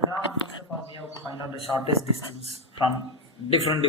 the graph, first of all, we have to find out the shortest distance from different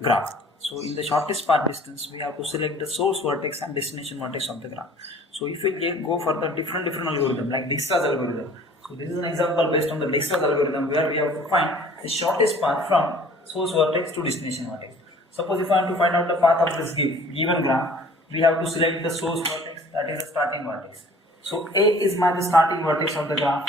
graph. So in the shortest path distance, we have to select the source vertex and destination vertex of the graph. So if we go for the different algorithm like dijkstra's algorithm, so this is an example based on the dijkstra's algorithm where we have to find the shortest path from source vertex to destination vertex. Suppose if I want to find out the path of this given graph, we have to select the source vertex, that is the starting vertex. So A is the starting vertex of the graph,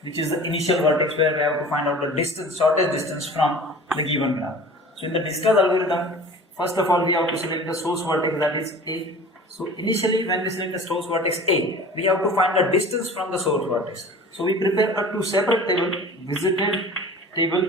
which is the initial vertex where we have to find out the distance, shortest distance from the given graph. So in the dijkstra's algorithm, first of all we have to select the source vertex, that is A. So initially when we select the source vertex A, we have to find the distance from the source vertex. So we prepare a two separate table, visited table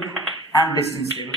and distance table.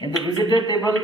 In the visited table,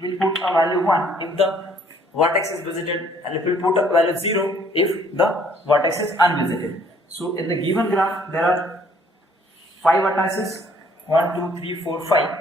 we'll put a value 1 if the vertex is visited, and if we put a value 0 if the vertex is unvisited. So in the given graph, there are 5 vertices, 1, 2, 3, 4, 5.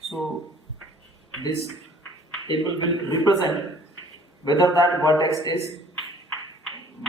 So this table will represent whether that vertex is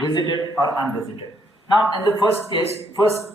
visited or unvisited. Now in the first case, first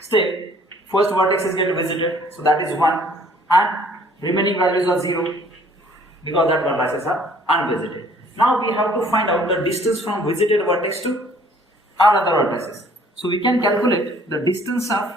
step, first vertex is get visited, so that is 1, and remaining values are 0 because that vertices are unvisited. Now we have to find out the distance from visited vertex to all other vertices. So we can calculate the distance of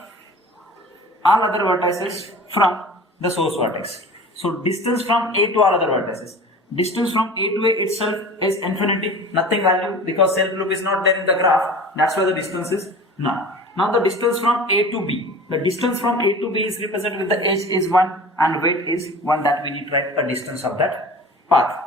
all other vertices from the source vertex. So distance from A to all other vertices. Distance from A to A itself is infinity, nothing value, because self loop is not there in the graph. That's why the distance is none. Now the distance from A to B. The distance from A to B is represented with the edge is 1 and weight is 1, that we need to write a distance of that path.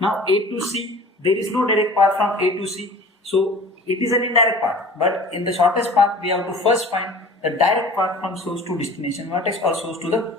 Now A to C, there is no direct path from A to C. So it is an indirect path. But in the shortest path, we have to first find the direct path from source to destination vertex or source to the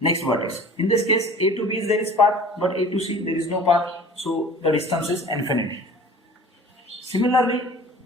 next vertex. In this case, A to B is there is path, but A to C there is no path. So the distance is infinity. Similarly,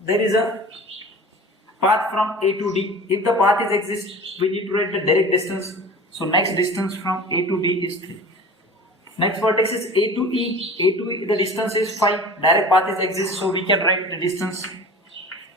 there is a path from A to D. If the path is exists, we need to write the direct distance. So next distance from A to D is 3. Next vertex is A to E. A to E, the distance is 5. Direct path is exists, so we can write the distance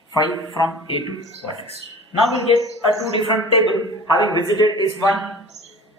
5 from A to vertex. Now we'll get a two different table. Having visited is 1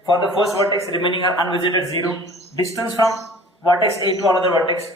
for the first vertex, remaining are unvisited 0. Distance from vertex A to all other vertex.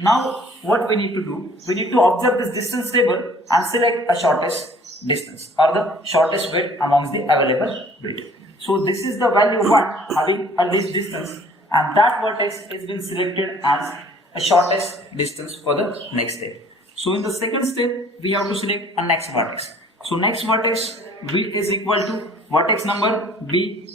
Now what we need to do, we need to observe this distance table and select a shortest distance or the shortest weight amongst the available weight. So this is the value 1 having a least distance, and that vertex has been selected as a shortest distance for the next step. So in the second step, we have to select a next vertex. So next vertex B is equal to vertex number B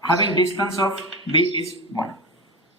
having distance of B is 1.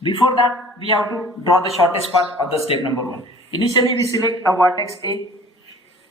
Before that, we have to draw the shortest path of the step number 1. Initially, we select a vertex A,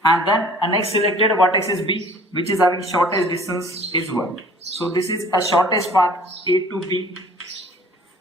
and then a next selected vertex is B, which is having shortest distance is 1. So this is a shortest path A to B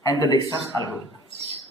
and the dijkstra's algorithm.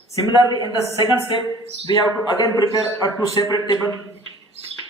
Similarly, in the second step, we have to again prepare a two separate table.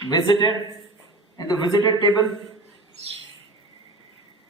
Visited. In the visited table,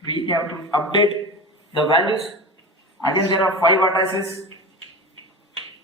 we have to update the values. Again, there are 5 vertices.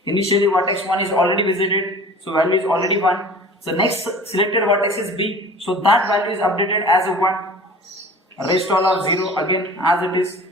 Initially, vertex 1 is already visited, so value is already 1. So next selected vertex is B, so that value is updated as a 1. Rest all are 0 again as it is,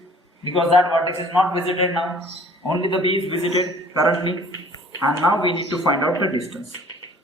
because that vertex is not visited now. Only the B is visited currently, and now we need to find out the distance.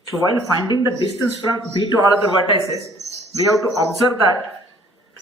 So while finding the distance from B to all other vertices, we have to observe that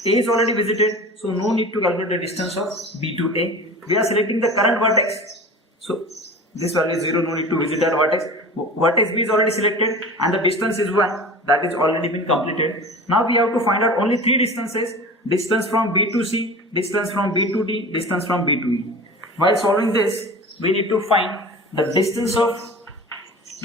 A is already visited, so no need to calculate the distance of B to A. We are selecting the current vertex, so this value is 0, no need to visit that vertex. Vertex B is already selected and the distance is 1, that is already been completed. Now we have to find out only 3 distances: distance from B to C, distance from B to D, distance from B to E. While solving this, we need to find the distance of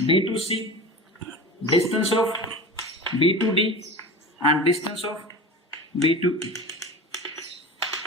B to C, distance of B to D, and distance of B to E.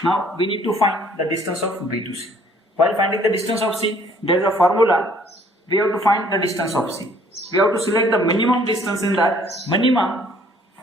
Now we need to find the distance of B to C. While finding the distance of C, there is a formula. We have to find the distance of C. We have to select the minimum distance in that. Minimum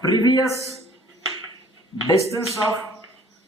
previous distance of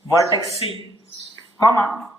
vertex C, comma,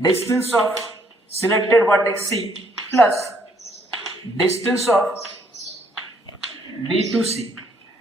distance of selected vertex C plus distance of B to C.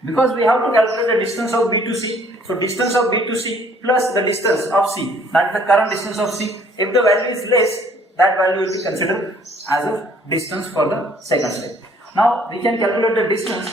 Because we have to calculate the distance of B to C. So distance of B to C plus the distance of C, that is the current distance of C. If the value is less, that value will be considered as a distance for the second step. Now we can calculate the distance,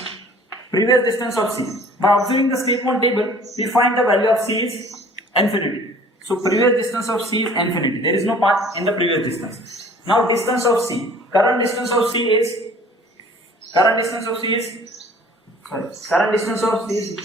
previous distance of C. By observing the step 1 table, we find the value of C is infinity. So previous distance of C is infinity. There is no path in the previous distance. Now distance of C, current distance of C is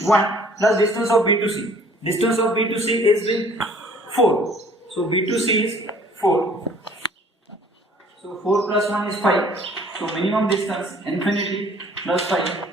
1 plus distance of B to C. Distance of B to C is with 4. So B to C is 4. So 4 plus 1 is 5. So minimum distance infinity plus 5.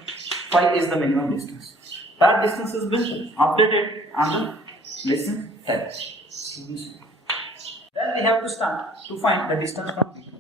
5 is the minimum distance. That distance has been updated on the lesson text. Then we have to start to find the distance from B to D.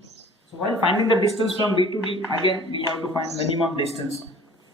So while finding the distance from B to D, again we have to find minimum distance.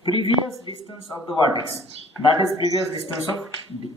Previous distance of the vertex, that is previous distance of D.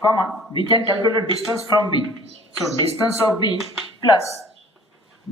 Comma, we can calculate distance from B. So distance of B plus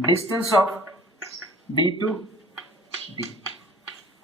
distance of B to D.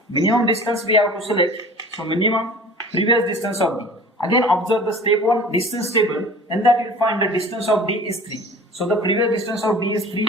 Minimum distance we have to select. So minimum previous distance of D. Again observe the step 1 distance table, and that you will find the distance of D is 3. So the previous distance of D is 3.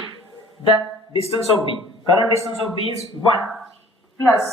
Then distance of B. Current distance of B is 1 plus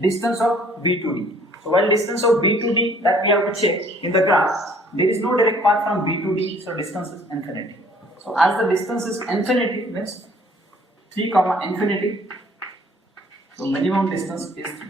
distance of B to D. So while distance of B to D that we have to check in the graph, there is no direct path from B to D, so distance is infinity. So as the distance is infinity, means 3 comma infinity, so minimum distance is 3.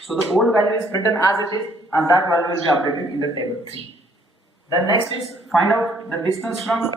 So the old value is written as it is, and that value will be updated in the table 3. Then next is find out the distance from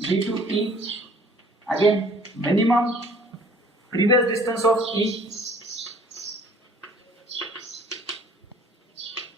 B to E. Again minimum previous distance of E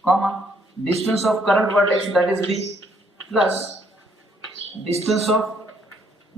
comma distance of current vertex, that is B, plus distance of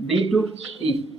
B to E.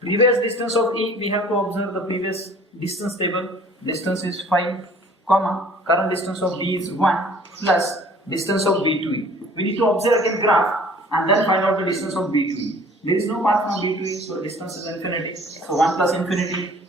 Previous distance of E, we have to observe the previous distance table. Distance is 5 comma current distance of B is 1 plus distance of B to E. We need to observe again graph and then find out the distance of B to E. There is no path from B to E, so distance is infinity. So 1 plus infinity,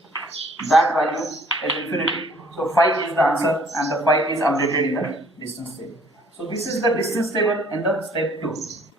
that value is infinity. So 5 is the answer, and the 5 is updated in the distance table. So this is the distance table in the step 2.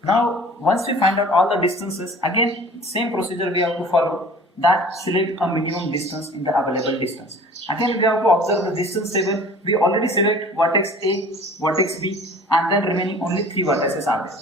Now once we find out all the distances, again same procedure we have to follow, that select a minimum distance in the available distance. Again we have to observe the distance table. We already select vertex A, vertex B, and then remaining only 3 vertices are there,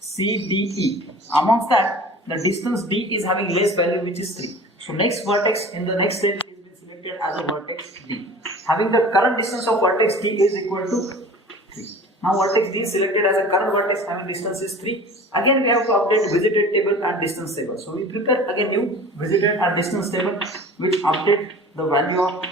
C, D, E. Amongst that, the distance D is having less value, which is 3. So next vertex in the next step is been selected as a vertex D, having the current distance of vertex D is equal to 3. Now vertex D is selected as a current vertex having distance is 3. Again we have to update visited table and distance table. So we prepare again new visited and distance table, which update the value of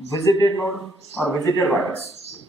visited node or visited vertex.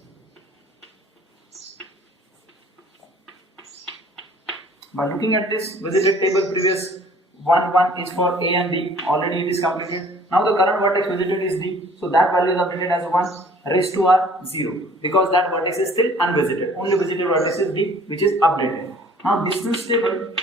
By looking at this visited table, previous 1 is for A and D, already it is completed. Now the current vertex visited is D, so that value is updated as 1 raised to R 0, because that vertex is still unvisited. Only visited vertex is D, which is updated. Now distance table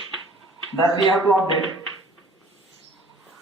that we have to update,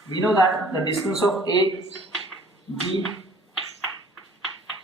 we know that the distance of A, D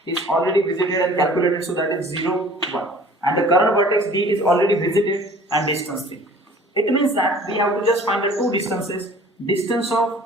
is already visited and calculated, so that is 0, 1. And the current vertex D is already visited and distance 3. It means that we have to just find the 2 distances, distance of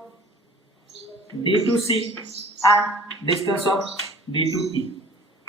D to C and distance of D to E.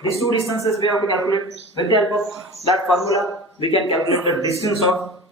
These 2 distances we have to calculate. With the help of that formula, we can calculate the distance of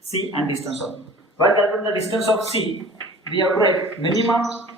C and distance of D. While calculating the distance of C, we have to write minimum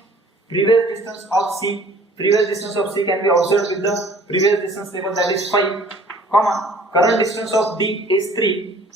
previous distance of C. Previous distance of C can be observed with the previous distance table, that is 5, comma current distance of D is 3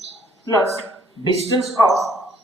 plus distance of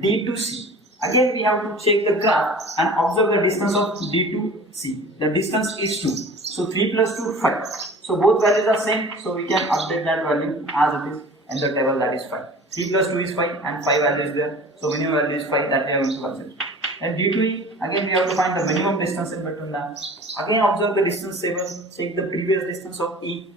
D to C. Again we have to check the graph and observe the distance of D to C. The distance is 2. So 3 plus 2, 5. So both values are same, so we can update that value as it is in the table, that is 5. 3 plus 2 is 5 and 5 value is there. So minimum value is 5, that we are going to consider. And D to E, again we have to find the minimum distance in between them. Again observe the distance table, check the previous distance of E,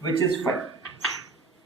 which is 5.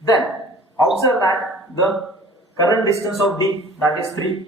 Then observe that the current distance of D, that is 3,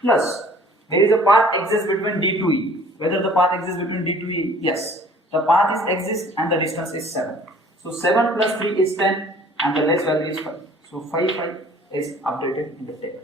plus there is a path exists between D to E. whether the path exists between D to E. Yes, the path is exists and the distance is 7. So 7 plus 3 is 10 and the next value is 5. So 5 is updated in the table.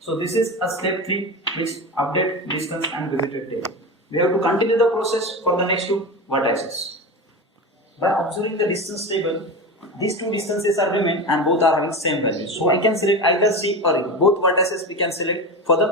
So this is a step 3 which update distance and visited table. We have to continue the process for the next two vertices. By observing the distance table, these two distances are remain and both are having same value. So I can select either C or E. Both vertices we can select for the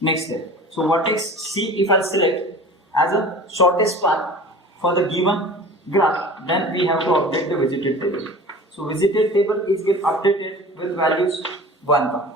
next step. So vertex C if I select as a shortest path for the given graph, then we have to update the visited table. So visited table is get updated with values 1, 1.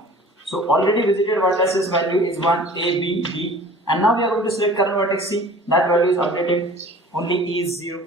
So already visited vertices value is 1, A, B, D, and now we are going to select current vertex C. That value is updated, only E is 0.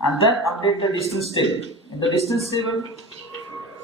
And then update the distance table. In the distance table,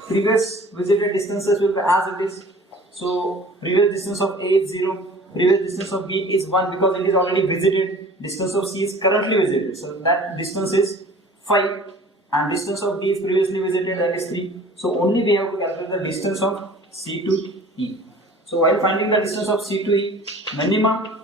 previous visited distances will be as it is. So previous distance of A is 0, previous distance of B is 1 because it is already visited. Distance of C is currently visited, so that distance is 5, and distance of D is previously visited, that is 3. So only we have to calculate the distance of C to E. So while finding the distance of C to E, minimum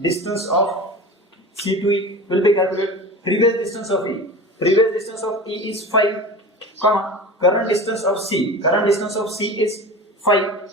distance of C to E will be calculated. Previous distance of E. Previous distance of E is 5, comma, current distance of C. Current distance of C is 5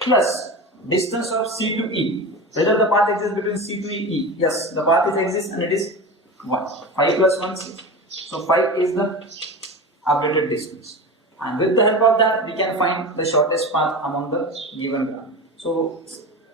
plus distance of C to E. Whether the path exists between C to E. Yes, the path exists and it is 1. 5 plus 1 6. So 5 is the updated distance. And with the help of that, we can find the shortest path among the given graph. So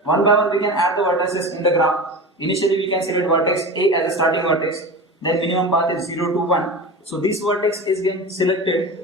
one by one we can add the vertices in the graph. Initially we can select vertex A as a starting vertex. Then minimum path is 0 to 1. So this vertex is getting selected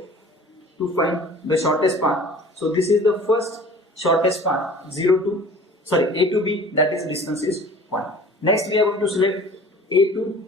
to find the shortest path. So this is the first shortest path, A to B, that is distance is 1. Next we are going to select A to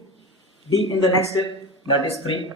D in the next step, that is 3.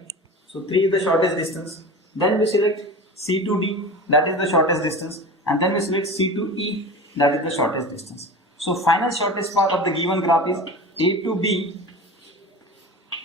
So 3 is the shortest distance. Then we select C to D, that is the shortest distance, and then we select C to E, that is the shortest distance. So final shortest path of the given graph is A to B,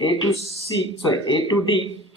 A to D,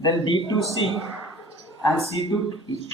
then D to C, and C to E.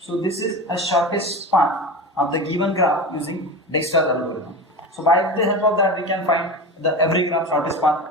So this is a shortest path of the given graph using dijkstra's algorithm. So by the help of that we can find the every graph shortest path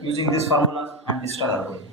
using these formulas and dijkstra's algorithm.